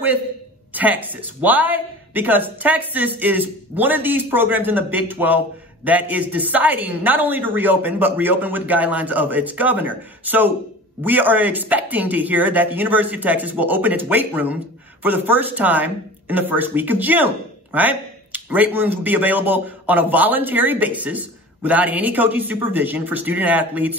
start with Texas. Why? Because Texas is one of these programs in the Big 12 that is deciding not only to reopen, but reopen with guidelines of its governor. So we are expecting to hear that the University of Texas will open its weight rooms for the first time in the first week of June, right? Weight rooms will be available on a voluntary basis without any coaching supervision for student athletes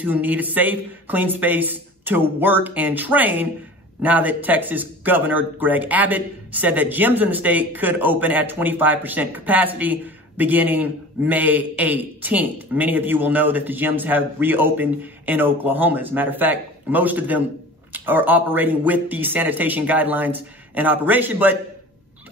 who need a safe, clean space to work and train. Now that Texas Governor Greg Abbott said that gyms in the state could open at 25% capacity beginning May 18th. Many of you will know that the gyms have reopened in Oklahoma. As a matter of fact, most of them are operating with the sanitation guidelines in operation, but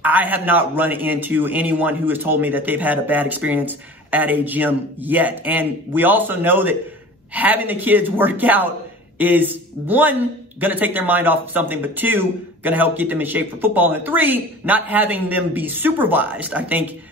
I have not run into anyone who has told me that they've had a bad experience at a gym yet. And we also know that having the kids work out is, one, going to take their mind off of something, but two, going to help get them in shape for football. And three, not having them be supervised, I think,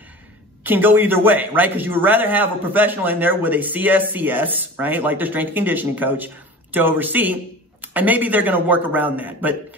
can go either way, right? Because you would rather have a professional in there with a CSCS, right, like the strength and conditioning coach, to oversee, and maybe they're going to work around that. But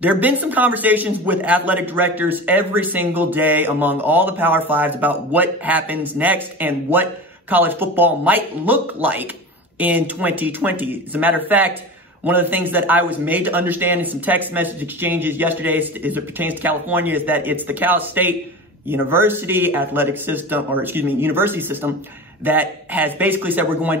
there have been some conversations with athletic directors every single day among all the Power Fives about what happens next and what college football might look like in 2020. As a matter of fact, one of the things that I was made to understand in some text message exchanges yesterday as it pertains to California is that it's the Cal State University athletic system, or excuse me, university system that has basically said we're going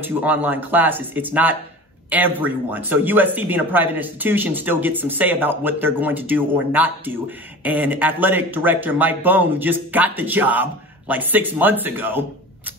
to online classes. It's not everyone. So USC, being a private institution, still gets some say about what they're going to do or not do. And athletic director Mike Bone, who just got the job like 6 months ago,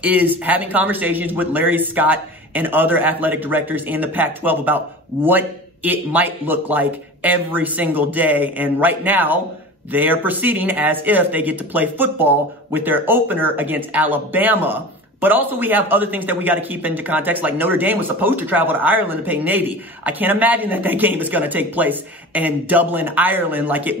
is having conversations with Larry Scott and other athletic directors in the Pac-12 about what it might look like every single day. And right now, they are proceeding as if they get to play football with their opener against Alabama. But also we have other things that we got to keep into context, like Notre Dame was supposed to travel to Ireland to play Navy. I can't imagine that that game is going to take place in Dublin, Ireland, like it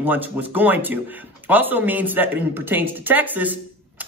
once was going to. Also means that it pertains to Texas,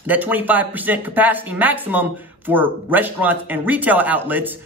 that 25% capacity maximum for restaurants and retail outlets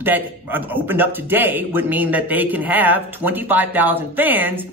that have opened up today would mean that they can have 25,000 fans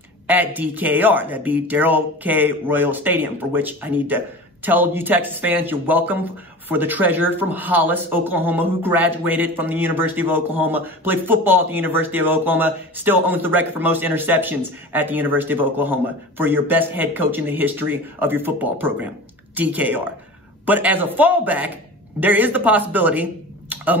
at DKR. That'd be Darrell K. Royal Stadium, for which I need to tell you Texas fans, you're welcome for the treasure from Hollis, Oklahoma, who graduated from the University of Oklahoma, played football at the University of Oklahoma, still owns the record for most interceptions at the University of Oklahoma, for your best head coach in the history of your football program, DKR. But as a fallback, there is the possibility of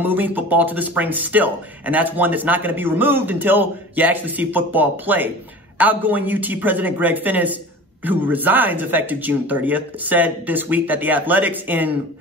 moving football to the spring still, and that's one that's not going to be removed until you actually see football play. Outgoing UT President Greg Finnis, who resigns effective June 30th, said this week that the athletics is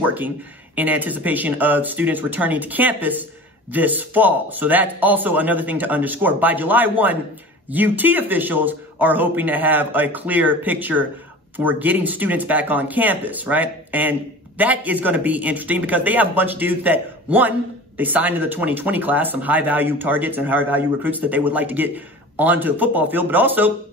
working in anticipation of students returning to campus this fall. So that's also another thing to underscore. By July 1, UT officials are hoping to have a clear picture for getting students back on campus, right? And that is going to be interesting because they have a bunch of dudes that, one, they signed to the 2020 class, some high-value targets and high-value recruits that they would like to get onto the football field. But also,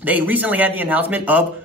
they recently had the announcement of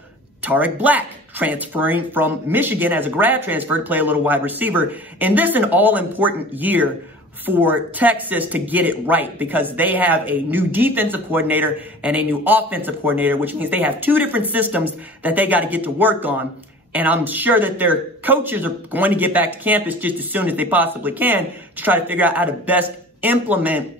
Tarek Black transferring from Michigan as a grad transfer to play a little wide receiver. And this is an all-important year for Texas to get it right because they have a new defensive coordinator and a new offensive coordinator, which means they have two different systems that they got to get to work on. And I'm sure that their coaches are going to get back to campus just as soon as they possibly can to try to figure out how to best implement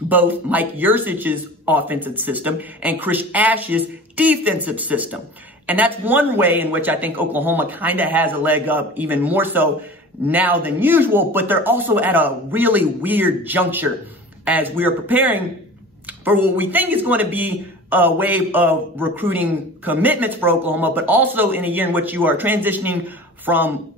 both Mike Yurcich's offensive system and Chris Ash's defensive system. And that's one way in which I think Oklahoma kind of has a leg up, even more so now than usual, but they're also at a really weird juncture as we are preparing for what we think is going to be a wave of recruiting commitments for Oklahoma, but also in a year in which you are transitioning from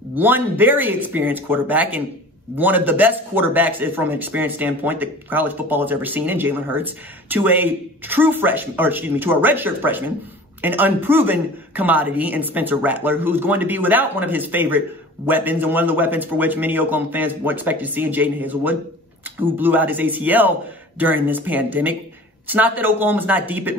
one very experienced quarterback and one of the best quarterbacks from an experience standpoint that college football has ever seen in Jalen Hurts to a true freshman, or excuse me, to a redshirt freshman, an unproven commodity in Spencer Rattler, who's going to be without one of his favorite weapons and one of the weapons for which many Oklahoma fans will expect to see in Jaden Hazelwood, who blew out his ACL during this pandemic. It's not that Oklahoma's not deep at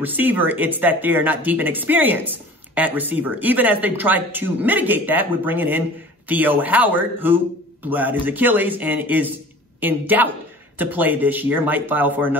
receiver, it's that they are not deep in experience at receiver. Even as they've tried to mitigate that with bringing in Theo Howard, who blew out his Achilles and is in doubt to play this year, might file for a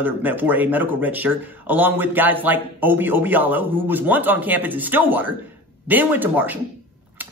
medical red shirt, along with guys like Obi Obialo, who was once on campus in Stillwater, then went to Marshall,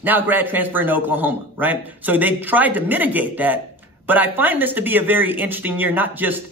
now grad transfer in Oklahoma, right? So they've tried to mitigate that, but I find this to be a very interesting year, not just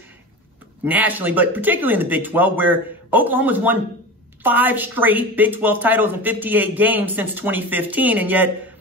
nationally, but particularly in the Big 12, where Oklahoma's won 5 straight Big 12 titles in 58 games since 2015, and yet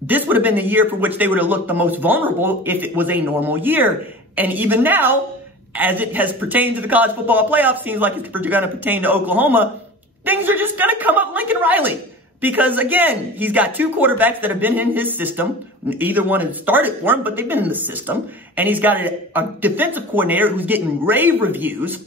this would have been the year for which they would have looked the most vulnerable if it was a normal year. And even now, as it has pertained to the college football playoff, seems like it's going to pertain to Oklahoma, things are just going to come up Lincoln Riley. Because, again, he's got 2 quarterbacks that have been in his system. Either one has started for him, but they've been in the system. And he's got a defensive coordinator who's getting rave reviews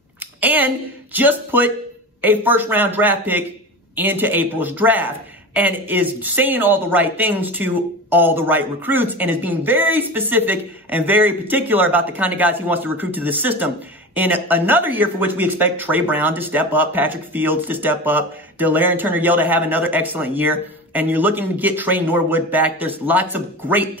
and just put a first-round draft pick into April's draft and is saying all the right things to all the right recruits and is being very specific and very particular about the kind of guys he wants to recruit to the system. In another year for which we expect Trey Brown to step up, Patrick Fields to step up, Delarian Turner-Yell to have another excellent year, and you're looking to get Trey Norwood back. There's lots of great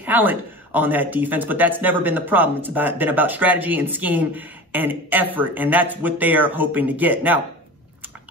talent on that defense, but that's never been the problem. It's been about strategy and scheme and effort, and that's what they are hoping to get. Now,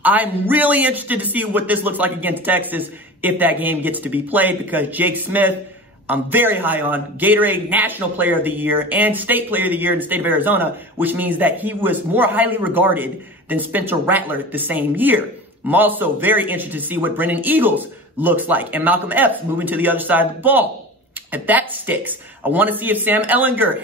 I'm really interested to see what this looks like against Texas if that game gets to be played, because Jake Smith, I'm very high on, Gatorade National Player of the Year and State Player of the Year in the state of Arizona, which means that he was more highly regarded than Spencer Rattler the same year. I'm also very interested to see what Brendan Eagles looks like and Malcolm Epps moving to the other side of the ball. If that sticks, I want to see if Sam Ehlinger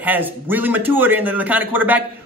has really matured into the kind of quarterback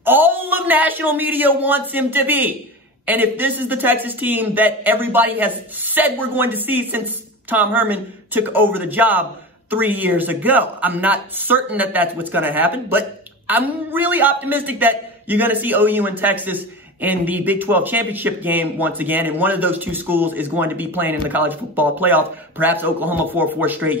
all of national media wants him to be. And if this is the Texas team that everybody has said we're going to see since Tom Herman took over the job 3 years ago, I'm not certain that that's what's going to happen, but I'm really optimistic that you're going to see OU and Texas in the Big 12 championship game once again, and one of those 2 schools is going to be playing in the college football playoff, perhaps Oklahoma for a 4th straight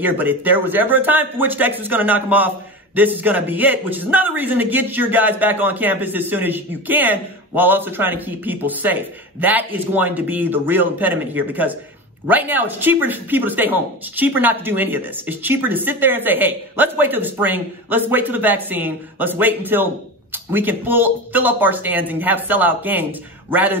year. But if there was ever a time for which Texas is going to knock them off, this is going to be it, which is another reason to get your guys back on campus as soon as you can, while also trying to keep people safe. That is going to be the real impediment here, because right now it's cheaper for people to stay home. It's cheaper not to do any of this. It's cheaper to sit there and say, hey, let's wait till the spring. Let's wait till the vaccine. Let's wait until we can fill up our stands and have sellout games, rather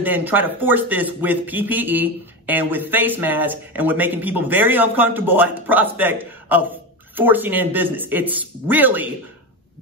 than try to force this with PPE and with face masks and with making people very uncomfortable at the prospect of forcing in business. It's really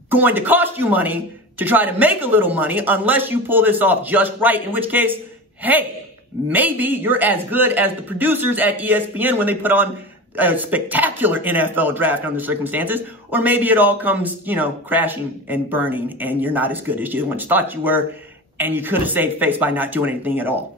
going to cost you money to try to make a little money unless you pull this off just right, in which case, hey, maybe you're as good as the producers at ESPN when they put on a spectacular NFL draft under circumstances, or maybe it all comes, crashing and burning, and you're not as good as you once thought you were, and you could have saved face by not doing anything at all.